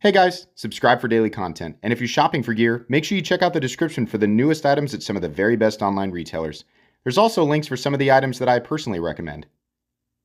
Hey guys, subscribe for daily content. And if you're shopping for gear, make sure you check out the description for the newest items at some of the very best online retailers. There's also links for some of the items that I personally recommend.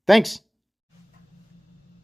Thanks!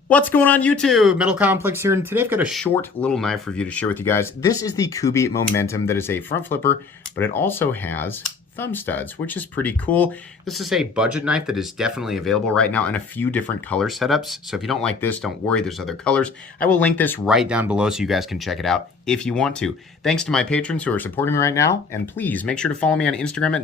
What's going on YouTube? Metal Complex here, and today I've got a short little knife review to share with you guys. This is the Kubey Momentum that is a front flipper, but it also has thumb studs, which is pretty cool. This is a budget knife that is definitely available right now in a few different color setups. So if you don't like this, don't worry, there's other colors. I will link this right down below so you guys can check it out if you want to. Thanks to my patrons who are supporting me right now, and please make sure to follow me on Instagram at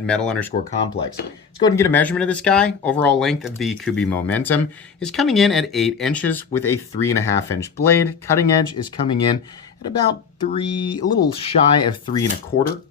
metal_complex. Let's go ahead and get a measurement of this guy. Overall length of the Kubey Momentum is coming in at 8 inches with a 3.5 inch blade. Cutting edge is coming in at about a little shy of 3.25.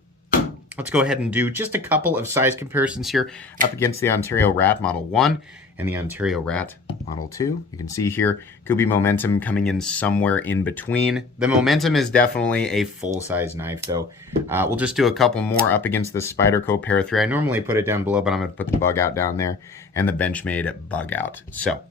Let's go ahead and do just a couple of size comparisons here up against the Ontario Rat Model 1 and the Ontario Rat Model 2. You can see here, Kubey Momentum coming in somewhere in between. The Momentum is definitely a full-size knife, though. We'll just do a couple more up against the Spyderco Para 3. I normally put it down below, but I'm going to put the Bug Out down there and the Benchmade Bug Out. So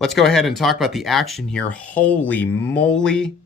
let's go ahead and talk about the action here. Holy moly.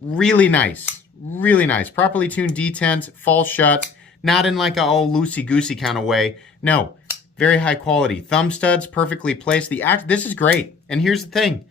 Really nice. Really nice. Properly tuned detents, false shut, not in like a loosey-goosey kind of way. No, very high quality. Thumb studs, perfectly placed. This is great. And here's the thing.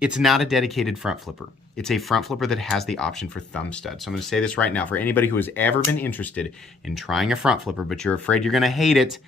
It's not a dedicated front flipper. It's a front flipper that has the option for thumb studs. So I'm going to say this right now. For anybody who has ever been interested in trying a front flipper, but you're afraid you're going to hate it,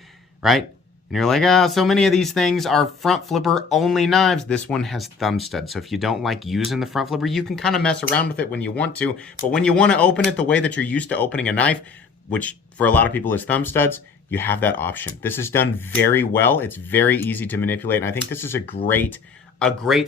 right? And you're like, so many of these things are front flipper only knives. This one has thumb studs. So if you don't like using the front flipper, you can kind of mess around with it when you want to. But when you want to open it the way that you're used to opening a knife, which for a lot of people is thumb studs, you have that option. This is done very well. It's very easy to manipulate. And I think this is a great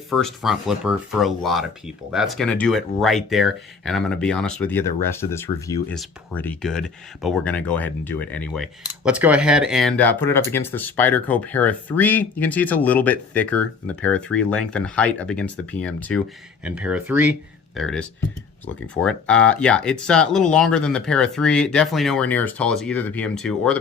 first front flipper for a lot of people. That's going to do it right there. And I'm going to be honest with you, the rest of this review is pretty good, but we're going to go ahead and do it anyway. Let's go ahead and put it up against the Spyderco Para 3. You can see it's a little bit thicker than the Para 3, length and height up against the PM2 and Para 3. There it is. I was looking for it. Yeah, it's a little longer than the Para 3. Definitely nowhere near as tall as either the PM2 or the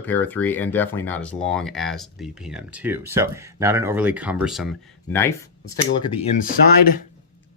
Para 3, and definitely not as long as the PM2. So not an overly cumbersome knife. Let's take a look at the inside.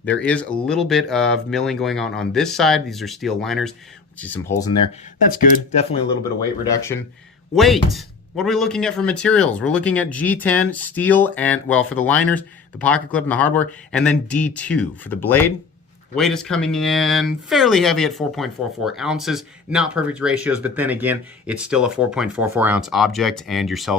There is a little bit of milling going on this side. These are steel liners. See some holes in there. That's good. Definitely a little bit of weight reduction. Weight. What are we looking at for materials? We're looking at G10, steel, and, well, for the liners, the pocket clip and the hardware, and then D2 for the blade. Weight is coming in fairly heavy at 4.44 ounces. Not perfect ratios, but then again, it's still a 4.44 ounce object, and your cell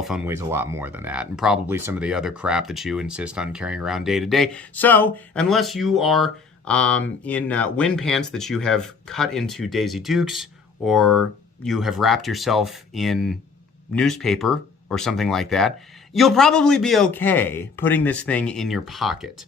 phone weighs a lot more than that, and probably some of the other crap that you insist on carrying around day to day. So, unless you are in wind pants that you have cut into Daisy Dukes, or you have wrapped yourself in newspaper or something like that, you'll probably be okay putting this thing in your pocket.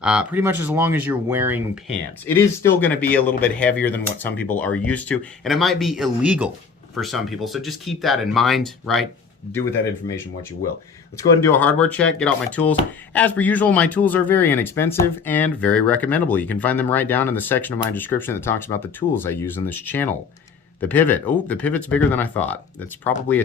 Pretty much as long as you're wearing pants. It is still going to be a little bit heavier than what some people are used to, and it might be illegal for some people, so just keep that in mind, right? Do with that information what you will. Let's go ahead and do a hardware check, get out my tools. As per usual, my tools are very inexpensive and very recommendable. You can find them right down in the section of my description that talks about the tools I use in this channel. The pivot. Oh, the pivot's bigger than I thought. That's probably a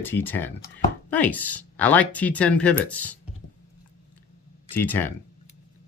T10. Nice. I like T10 pivots. T10. It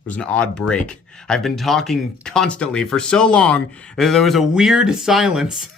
was an odd break. I've been talking constantly for so long that there was a weird silence.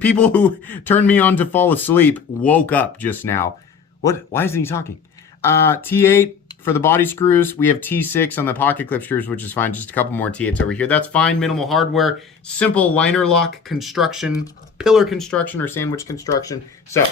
People who turned me on to fall asleep woke up just now. What? Why isn't he talking? T8 for the body screws. We have T6 on the pocket clip screws, which is fine. Just a couple more T8s over here. That's fine. Minimal hardware. Simple liner lock construction, pillar construction, or sandwich construction. So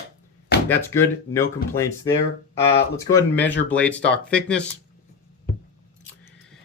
that's good. No complaints there. Let's go ahead and measure blade stock thickness.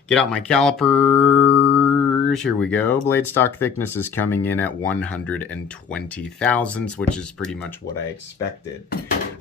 Get out my calipers. Here we go. Blade stock thickness is coming in at 120 thousandths, which is pretty much what I expected.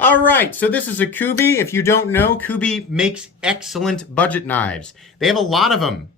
All right, so this is a Kubey. If you don't know, Kubey makes excellent budget knives. They have a lot of them.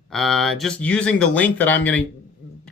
Just using the link that I'm going to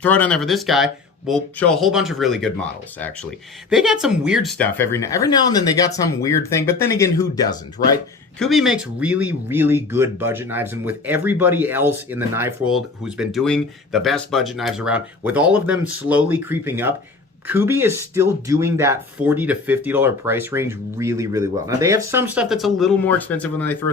throw down there for this guy will show a whole bunch of really good models, actually. They got some weird stuff every now and then. They got some weird thing, but then again, who doesn't, right? Kubey makes really, really good budget knives, and with everybody else in the knife world who's been doing the best budget knives around, with all of them slowly creeping up, Kubey is still doing that $40 to $50 price range really, really well. Now, they have some stuff that's a little more expensive when they throw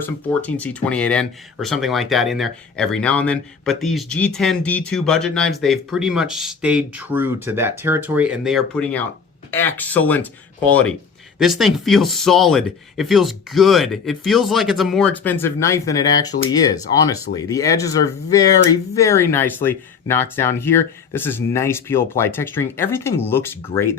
some 14C28N or something like that in there every now and then. But these G10 D2 budget knives, they've pretty much stayed true to that territory, and they are putting out excellent quality. This thing feels solid. It feels good. It feels like it's a more expensive knife than it actually is, honestly. The edges are very, very nicely knocked down here. This is nice peel apply texturing. Everything looks great.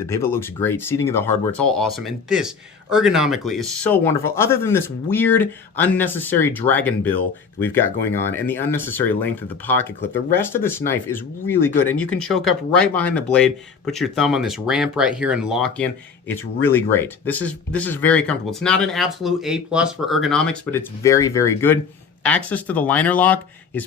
The pivot looks great. Seating of the hardware, it's all awesome. And this, ergonomically, is so wonderful. Other than this weird, unnecessary dragon bill that we've got going on and the unnecessary length of the pocket clip, the rest of this knife is really good. And you can choke up right behind the blade, put your thumb on this ramp right here and lock in. It's really great. This is very comfortable. It's not an absolute A+ for ergonomics, but it's very, very good. Access to the liner lock is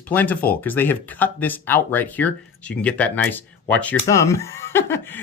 plentiful because they have cut this out right here, so you can get that nice, watch your thumb,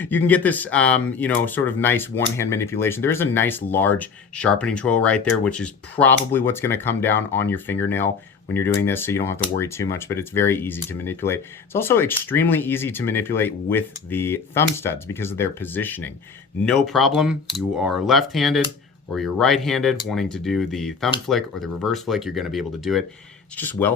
you can get this, sort of nice one-hand manipulation. There's a nice large sharpening tool right there, which is probably what's going to come down on your fingernail when you're doing this, so you don't have to worry too much, but it's very easy to manipulate. It's also extremely easy to manipulate with the thumb studs because of their positioning. No problem. You are left-handed or you're right-handed wanting to do the thumb flick or the reverse flick, you're going to be able to do it. It's just well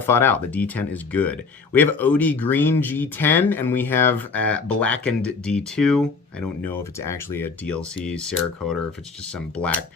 thought out. The D10 is good. We have OD Green G10 and we have Blackened D2. I don't know if it's actually a DLC Cerakote or if it's just some black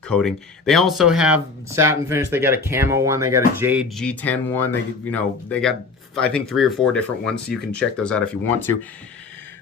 coating. They also have satin finish. They got a camo one. They got a Jade G10 one. They got, I think, 3 or 4 different ones, so you can check those out if you want to.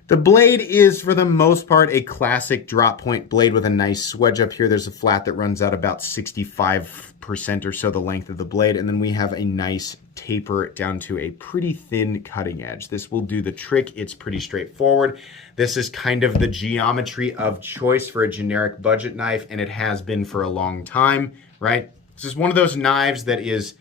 The blade is, for the most part, a classic drop point blade with a nice swedge up here. There's a flat that runs out about 65% or so the length of the blade, and then we have a nice taper down to a pretty thin cutting edge. This will do the trick. It's pretty straightforward. This is kind of the geometry of choice for a generic budget knife, and it has been for a long time, right? This is one of those knives that is,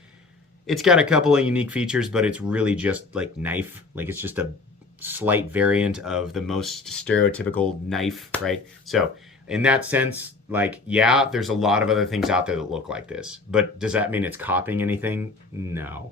it's got a couple of unique features, but it's really just like knife. Like it's just a slight variant of the most stereotypical knife, right? So in that sense, like, yeah, there's a lot of other things out there that look like this, but does that mean it's copying anything? No.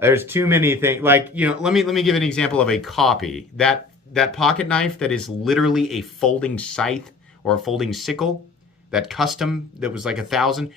There's too many things. Like, let me give an example of a copy. That pocket knife that is literally a folding scythe or a folding sickle, that custom that was like 1,000.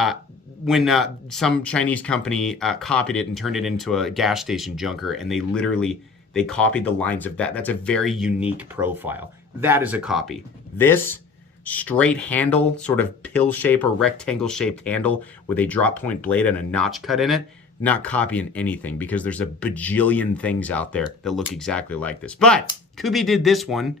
When some Chinese company copied it and turned it into a gas station junker, and they copied the lines of that. That's a very unique profile. That is a copy. This straight handle, sort of pill shape or rectangle shaped handle with a drop point blade and a notch cut in it, not copying anything because there's a bajillion things out there that look exactly like this. But Kubey did this one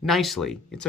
nicely. It's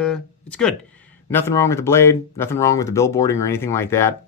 good. Nothing wrong with the blade, nothing wrong with the billboarding or anything like that.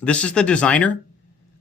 This is the designer,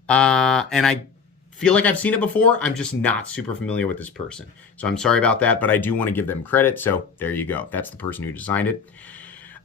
and I feel like I've seen it before. I'm just not super familiar with this person. So I'm sorry about that, but I do want to give them credit. So there you go. That's the person who designed it.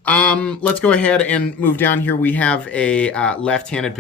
Let's go ahead and move down here. We have a left-handed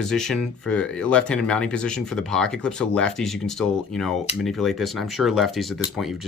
mounting position for the pocket clip. So lefties, you can still, manipulate this. And I'm sure lefties at this point, you're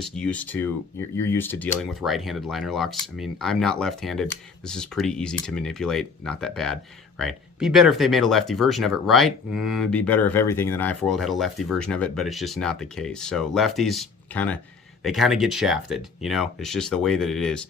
used to dealing with right-handed liner locks. I mean, I'm not left-handed. This is pretty easy to manipulate. Not that bad, right? Be better if they made a lefty version of it, right? It'd be better if everything in the knife world had a lefty version of it, but it's just not the case. So lefties they kind of get shafted, It's just the way that it is.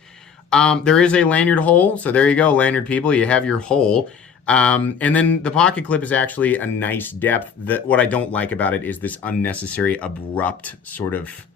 There is a lanyard hole, so there you go, lanyard people. You have your hole. And then the pocket clip is actually a nice depth. What I don't like about it is this unnecessary, abrupt sort of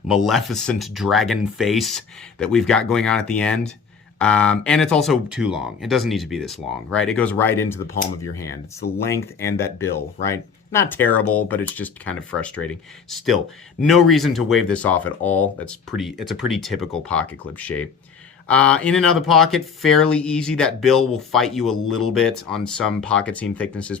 maleficent dragon face that we've got going on at the end. And it's also too long. It doesn't need to be this long, right? It goes right into the palm of your hand. It's the length and that bill, right? Not terrible, but it's just kind of frustrating. Still, no reason to wave this off at all. It's a pretty typical pocket clip shape. In and out of the pocket, fairly easy. That bill will fight you a little bit on some pocket seam thicknesses,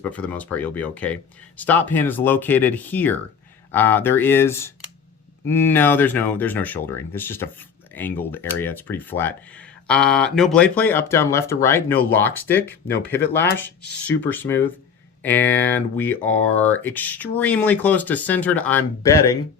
but for the most part, you'll be okay. Stop pin is located here. There's no shouldering. It's just a angled area. It's pretty flat. No blade play, up, down, left, or right. No lock stick, no pivot lash, super smooth. And we are extremely close to centered. I'm betting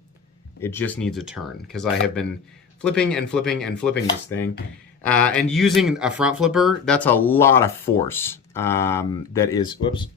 it just needs a turn because I have been flipping and flipping and flipping this thing. And using a front flipper, that's a lot of force. That is, whoops,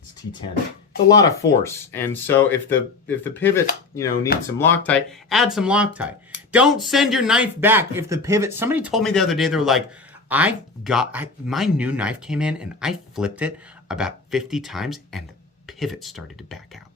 it's T10. it's a lot of force. And so if the pivot, needs some Loctite, add some Loctite. Don't send your knife back if the pivot, somebody told me the other day, they were like, my new knife came in and I flipped it about 50 times and the pivot started to back out.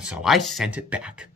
So I sent it back.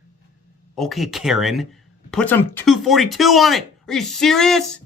Okay, Karen, put some 242 on it. Are you serious?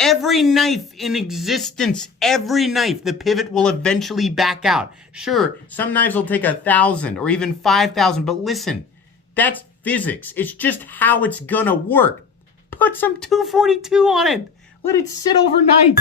Every knife in existence, the pivot will eventually back out. Sure, some knives will take 1,000 or even 5,000, but listen, that's physics. It's just how it's gonna work. Put some 242 on it. Let it sit overnight.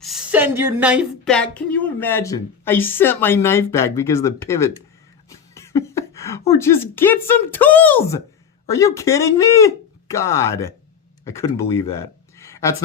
Send your knife back. Can you imagine? I sent my knife back because the pivot. Or just get some tools. Are you kidding me? God, I couldn't believe that. That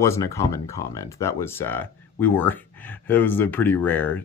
wasn't a common comment. That was, it was a pretty rare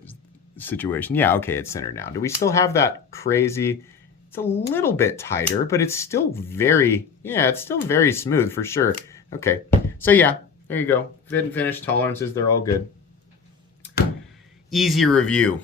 situation. Yeah, okay, it's centered now. Do we still have that crazy, it's a little bit tighter, but it's still it's still very smooth for sure. Okay, so yeah, there you go. Fit and finish tolerances, they're all good. Easy review.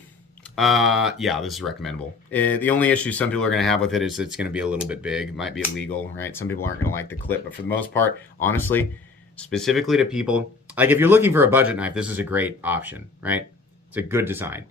Yeah, this is recommendable. The only issue some people are going to have with it is it's going to be a little bit big. It might be illegal, right? Some people aren't going to like the clip, but for the most part, honestly, specifically to people, like if you're looking for a budget knife, this is a great option, right? It's a good design.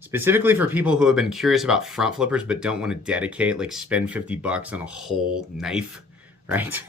Specifically for people who have been curious about front flippers but don't want to dedicate, like spend $50 on a whole knife, right?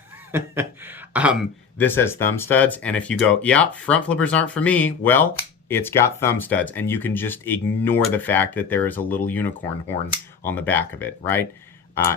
This has thumb studs, and if you go, yeah, front flippers aren't for me, well, it's got thumb studs, and you can just ignore the fact that there is a little unicorn horn on the back of it, right?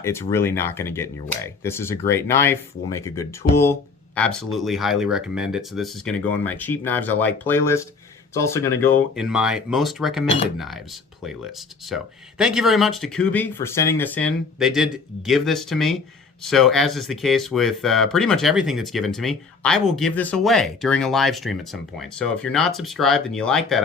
It's really not going to get in your way. This is a great knife. Will make a good tool. Absolutely highly recommend it. So this is going to go in my cheap knives I like playlist. It's also going to go in my most recommended knives playlist. So thank you very much to Kubey for sending this in. They did give this to me. So as is the case with pretty much everything that's given to me, I will give this away during a live stream at some point. So if you're not subscribed and you like that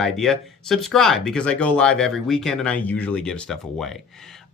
idea, subscribe, because I go live every weekend and I usually give stuff away.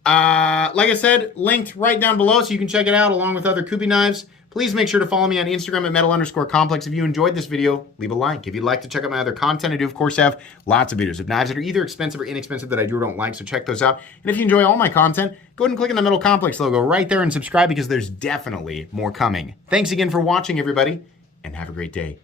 Like I said, linked right down below so you can check it out along with other Kubey knives. Please make sure to follow me on Instagram at metal_complex. If you enjoyed this video, leave a like. If you'd like to check out my other content, I do, of course, have lots of videos of knives that are either expensive or inexpensive that I do or don't like, so check those out. And if you enjoy all my content, go ahead and click on the Metal Complex logo right there and subscribe, because there's definitely more coming. Thanks again for watching, everybody, and have a great day.